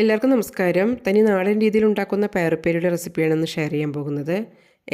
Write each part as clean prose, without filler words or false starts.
എല്ലാവർക്കും നമസ്കാരം. തനി നാടൻ രീതിയിൽ ഉണ്ടാക്കുന്ന പയറുപ്പേരിയുടെ റെസിപ്പിയാണ് ഇന്ന് ഷെയർ ചെയ്യാൻ പോകുന്നത്.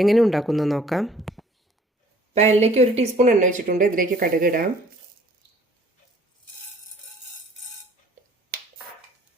എങ്ങനെ ഉണ്ടാക്കുന്നത് നോക്കാം. പാനിലേക്ക് 1 ടീസ്പൂൺ എണ്ണ വെച്ചിട്ടുണ്ട്. ഇതിലേക്ക് കടുക് ഇടാം.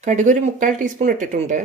കടുക് ഒരു 3/4 ടീസ്പൂൺ ഇട്ടിട്ടുണ്ട്.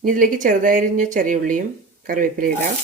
ഇനി ഇതിലേക്ക് ചെറുതായി അരിഞ്ഞ ചെറിയ ഉള്ളിയും കറിവേപ്പില ഇടാം.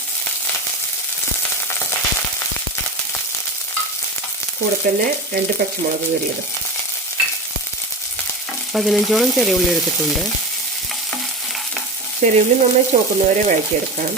കൂടെ തന്നെ 2 പച്ചമുളക് കീറിയത്, 15ഓളം ചെറിയ ഉള്ളി എടുത്തിട്ടുണ്ട്. ചെറിയ ഉള്ളി നന്നായി ചോക്കുന്നവരെ വഴറ്റിയെടുക്കാം.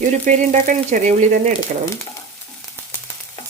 ഈ ഒരു ഉപ്പേരി ഉണ്ടാക്കാൻ ചെറിയ ഉള്ളി തന്നെ എടുക്കണം.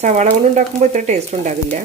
സവാള കൊണ്ട് ഉണ്ടാക്കുമ്പോൾ ഇത്ര ടേസ്റ്റ് ഉണ്ടാകില്ല.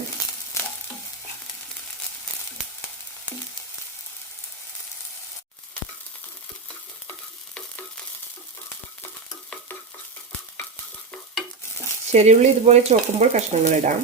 ചെറിയുള്ളി ഇതുപോലെ ചോക്കുമ്പോൾ കഷ്ണങ്ങൾ ഇടാം.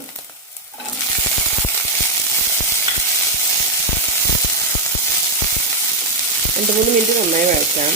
രണ്ട് 3 മിനിറ്റ് നന്നായി വഴറ്റാം.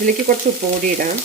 ഇതിലേക്ക് കുറച്ച് ഉപ്പ് കൂടി ഇടാം.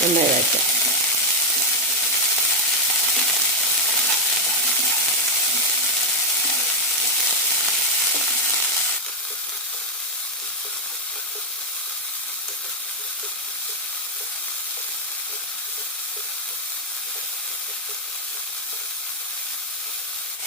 നന്നായി വഴറ്റാം.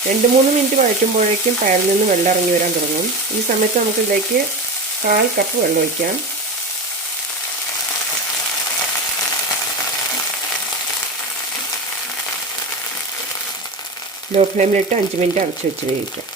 രണ്ട് 3 മിനിറ്റ് വഴറ്റുമ്പോഴേക്കും പയറിൽ നിന്ന് വെള്ളം ഇറങ്ങി വരാൻ തുടങ്ങും. ഈ സമയത്ത് നമുക്ക് ഇതിലേക്ക് 1/4 കപ്പ് വെള്ളം ഒഴിക്കാം. ലോ ഫ്ലെയിമിലിട്ട് 5 മിനിറ്റ് അടച്ചു വെച്ച് വേവിക്കാം.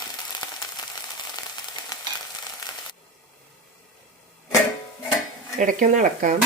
ഇടയ്ക്കൊന്ന് ഇളക്കാം.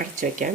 അടച്ചു വയ്ക്കാം.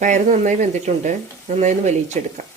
പയർ നന്നായി വെന്തിട്ടുണ്ട്. നന്നായി ഒന്ന് വലിച്ചെടുക്കാം.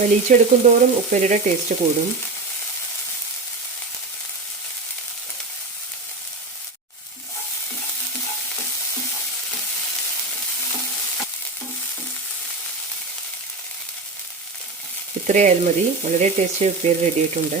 വലിച്ചെടുക്കും തോറും ഉപ്പേരിയുടെ ടേസ്റ്റ് കൂടും. ഇത്രയായാലും മതി. വളരെ ടേസ്റ്റി ഉപ്പേരി റെഡി ആയിട്ടുണ്ട്.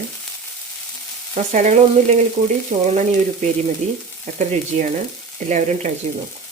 മസാലകളൊന്നും ഇല്ലെങ്കിൽ കൂടി ചോറുണ്ണാൻ ഈ ഒരു ഉപ്പേരി മതി. അത്ര രുചിയാണ്. എല്ലാവരും ട്രൈ ചെയ്ത് നോക്കും.